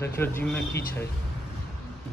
देखियो जिम में की छै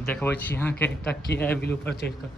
देखबै छी यहाँ के एकटा के आबि गेल ऊपर चढ़ि कऽ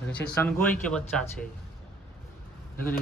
देखै छै सनगोई के बच्चा छै देखियो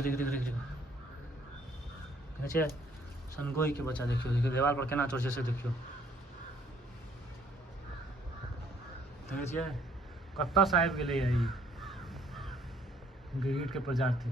देखै छै सनगोई के बच्चा देखियो देवाल पर केना चढ़ै छै से देखियो देखै छियै कतऽ से आबि गेलै ई गिरगिट के प्रजाति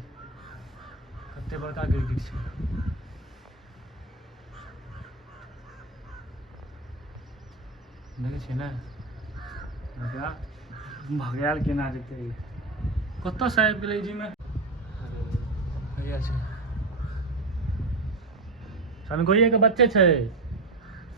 कते बड़का गिरगिट छै देखै छियै ने एकरा भगायल केना जेतै कतऽ से आबि गेलै जी में हैया छै सनगोइए के बच्चे छै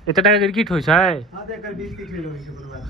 एतेटा गिरगिट होइ छै हां त एकर बीज किछ होइ छै बर्बाद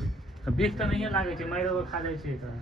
बीज तऽ नहिये लागै छै माइरो खा जाइ छै एकरा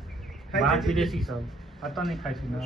बाहर विदेशी सब अतऽ नहि खाइ छै ने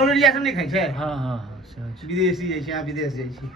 करोड़िया सब नहीं खाइ छै हां हां हां विदेशी जाइ छै आ विदेश जाइ छै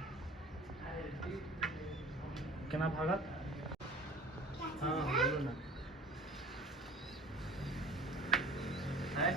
केना भागत हां बोलो ना है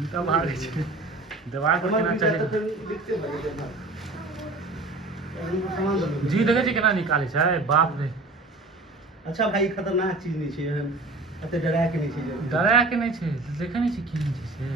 इनका भागे छै दीवार पर केना चढ़े जी देखे छै केना निकाले छै बाप रे अच्छा भाई खतरनाक चीज नहीं छै एते डरा के नहीं छै देखे नहीं छै की नहीं छै से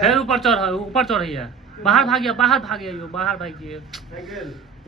फिर ऊपर चढ़ैया बाहर भागिया यो बाहर भागिए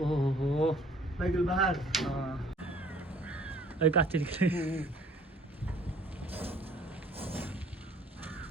ओहो भागिल बाहर हां ए काट चल गेलै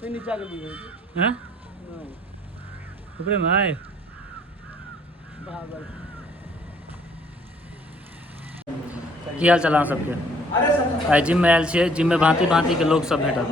से नीचा के लिए हैं ऊपर में आए बाहर की हाल चाल सबके आइ जिम में आयल छियै जिम में भांति भांति के लोग सब भेटत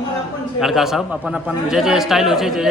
लड़का सब अपन अपन जे स्टाइल होइ छै जे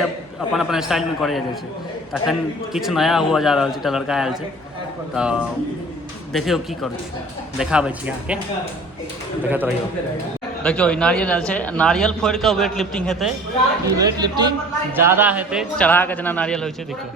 अपन अपन स्टाइल में करे जाइ छै तखन किछु नया हुआ जा रहल छै तऽ लड़का आयल छै तऽ देखियो की करै छै देखाबै छी अहाँके देखैत रहियो देखियो ई नारियल आयल छै नारियल फोड़ कऽ वेट लिफ्टिंग हेतै ई वेट लिफ्टिंग ज़्यादा हेतै चढ़ा के जेना नारियल होइ छै देखियो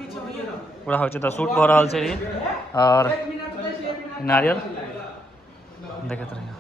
पूरा होइ छै तऽ शूट भऽ रहल छै और नारियल देखैत रहियो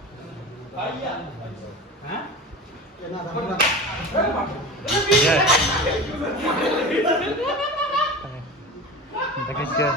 देखै छियै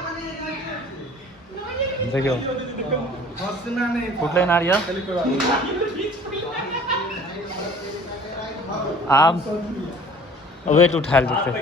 देखियो फुटले नारियल आब वेट उठायल जेतै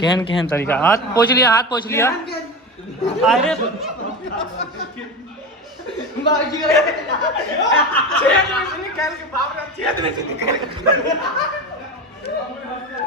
केहन केहन तरीका हाथ पोछ लिया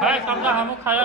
अरे हम खाया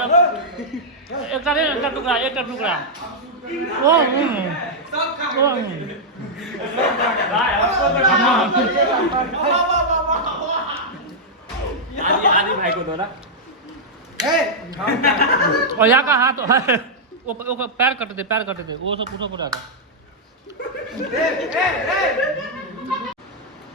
एक टुकड़ा ओ आदि भाई को दोरा और यहाँ का हाथ पैर कट दे वो सब पूछो पूरा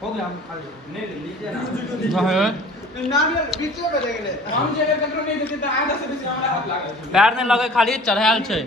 हो गया हम खा ले लीजिए ना बीचे में देंगे हम जे कंट्रोल नहीं देते तो आधा से बेसी हमरा हाथ लागल पैर नहीं लगे खाली चढ़ायल छै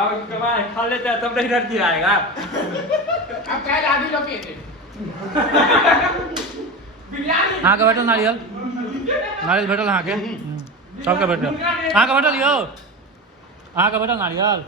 अब कमाए खा लेते तब नहीं डर आएगा अब काल आदमी लोग के बिरयानी हां के बैठल नारियल बैठल हां के सबके बैठल हां के बैठल यो हां के बैठल नारियल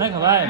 नहीं खबाए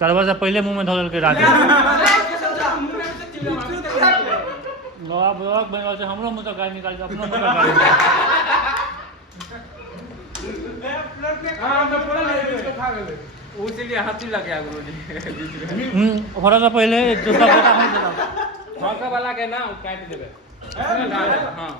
चलवा से पहले मुंह में धोल के राज हमरो मुंह से गाय निकाल के अपनो मुंह गाय उसीलिए हंसी लग गया गुरुजी थोड़ा सा पहले जूता पता नहीं देना भाका वाला के ना काट देबे हां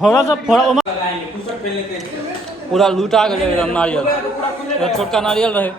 थोड़ा सा पूरा लुटा गेले एकदम नारियल छोटका नारियल रहे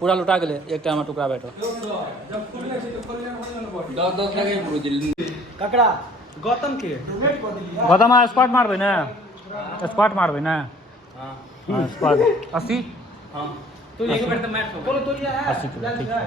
पूरा लुटा गेले एक टाइम में टुकड़ा बैठो 10 लगे ककड़ा गौतम के गौतम स्पॉट मारबे ना स्पॉट मारबे ना हां स्पॉट 80 हां तो एक बार तो मैच हो बोलो तो लिया 80 ठीक है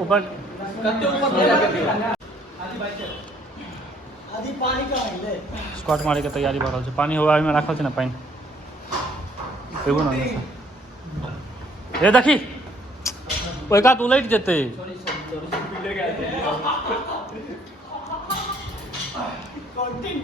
ऊपर स्क्वाट मारे के तैयारी भऽ रहल छै। पानी हवा में राखल छै ना, पानी पीबू ना। ए देखी ओइ कात उलटि जेतै।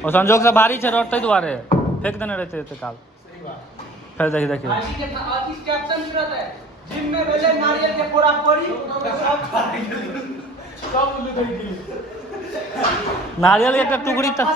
और संजोग से भारी छै रॉड, ताहि दुआरे फेंक देने रहते एते काल। फिर देखी देखियो जिम में भेले नारियल के पूरा पड़ी सब नारियल के टुकड़ी तक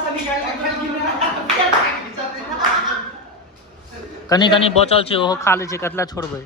कनी कनी बचल छै, ओहो खा लै छै। कतला छोड़बै,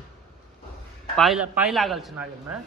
पाई लागल छै नारियल में।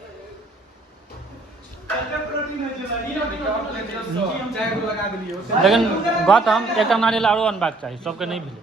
लेकिन गौतम एकटा नारियल आरो अनबाक चाही, सबके नहीं भेलै।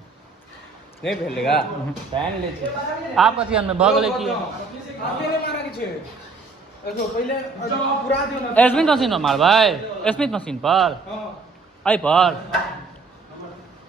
नहीं भेलेगा पैन ले छै। आप कथी अनबै, भऽ गेलै कि पहले पूरा दियो ना। स्मिथ मशीन पर मारबै, स्मिथ मशीन पर एहि पर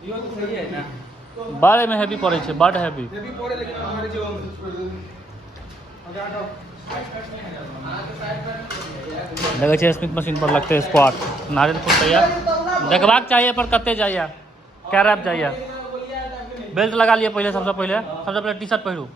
यो तो सही है ना। बड़े में हेवी पड़ै छै, बड हेवी। ये भी पड़े लेकिन हमारे जो देखै छै स्मिथ मशीन पर लगतै स्क्वाट। नारियल फुटैया, देखबाक चाहिए पर कते जाइया, क्या रैप जाइया। बेल्ट लगा लिए पहले, सबसे पहले टी शर्ट पहिरू।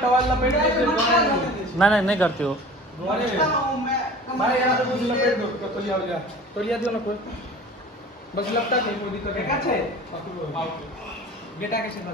टॉवल लपेट नहीं करते हो। भाई यहाँ से कुछ लपेट दो, तौलिया हो जा, तौलिया दियो ना कोई, बस लगता है कोई दिक्कत नहीं है। बेटा कैसे खा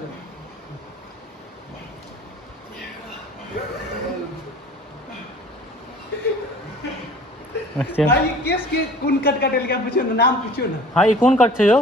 भाई केस के कौन कट कटेल क्या पूछो ना, नाम पूछो ना। हाँ, ई कोन कट छै यौ?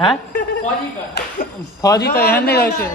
हैं फौजी कट, फौजी तो एहन नहीं रहै छै,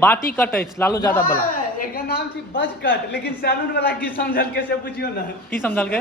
बाटी कट अछि लालू यादव वाला। एकर नाम छी बज कट, लेकिन सैलून वाला की समझल के से पूछियो ना। की समझल के?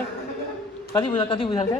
कथी बुझल के?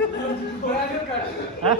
हैं?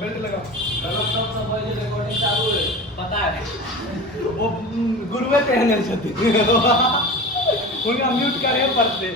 बेल्ट लगाओ। सब भाई जे रिकॉर्डिंग चालू है पता है, वो गुरुवे पहनल छथि, उनका म्यूट करे पड़ते।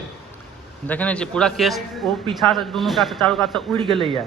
देखने छी पूरा केस ओ पीछा से दुनू कात से चारू कात से उड़ि गेलै या,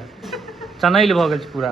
चनैल भऽ गेल छै पूरा।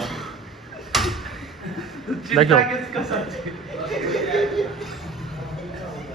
देखियो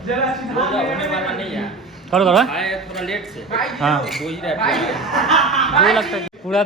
जरा होने वाला नहीं है, करो आए थोड़ा लेट से। हाँ, दो ही रहता है, वो लगता है पूरा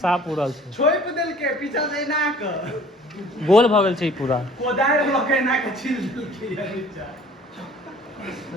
साफ उड़ल छै, छोइप देल के पीछा से ना क गोल भऽ गेल छै ई पूरा। कोदारि लके ना के छील देल के नीचा।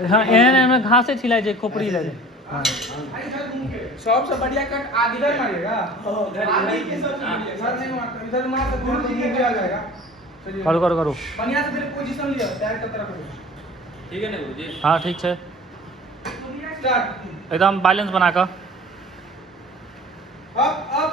हाँ, एहन घासे छिलाई छै, खोपड़ी लगे। हाँ, सबसे बढ़िया कट आगे इधर मारिएगा, आगे के सब इधर नहीं मारता, इधर मार तो बहुत नीचे आ जाएगा। करो बढ़िया से फिर पोजीशन लिया, पैर की तरफ करो। ठीक है ना गुरुजी? हाँ ठीक छै, स्टार्ट। एकदम बैलेंस बना कऽ। अप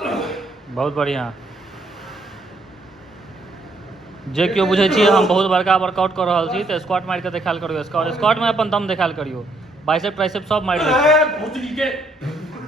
बहुत बढ़िया। जे केओ बुझै छी हम बहुत बड़का वर्कआउट कर रहल छी, तऽ स्क्वाट मारि कऽ देखायल करियो। स्क्वाट में अपन दम देखायल करियो, बाइसेप ट्राइसेप सब मारि लै।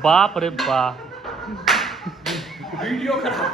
बाप रे बाप, वीडियो खराब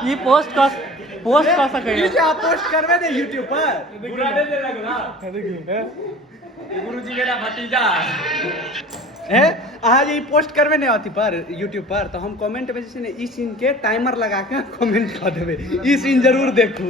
ई पोस्ट कर सकै ये आप पोस्ट करबे दे YouTube पर, बुरा दे लगला। देखिए गुरुजी मेरा भतीजा है, अहाँ जे पोस्ट करबे ने अथी पर YouTube पर, तो हम कमेंट में जे ने ई सीन के टाइमर लगा के कमेंट कर देबे, ई सीन जरूर देखू।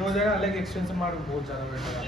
हो जाएगा, लेग एक्सटेंशन मारू, बहुत ज्यादा वेट लगा।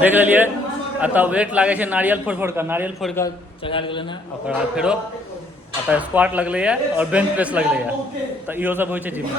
देख लेलिए, अतः वेट लागे छै नारियल फोड़ कऽ, नारियल फोड़ कऽ चढ़ायल गेलै ने, ओकर बाद फेरो अतः स्क्वाट लगलै और बेंच प्रेस लगलै, तऽ इहो सब होइ छै जिम में।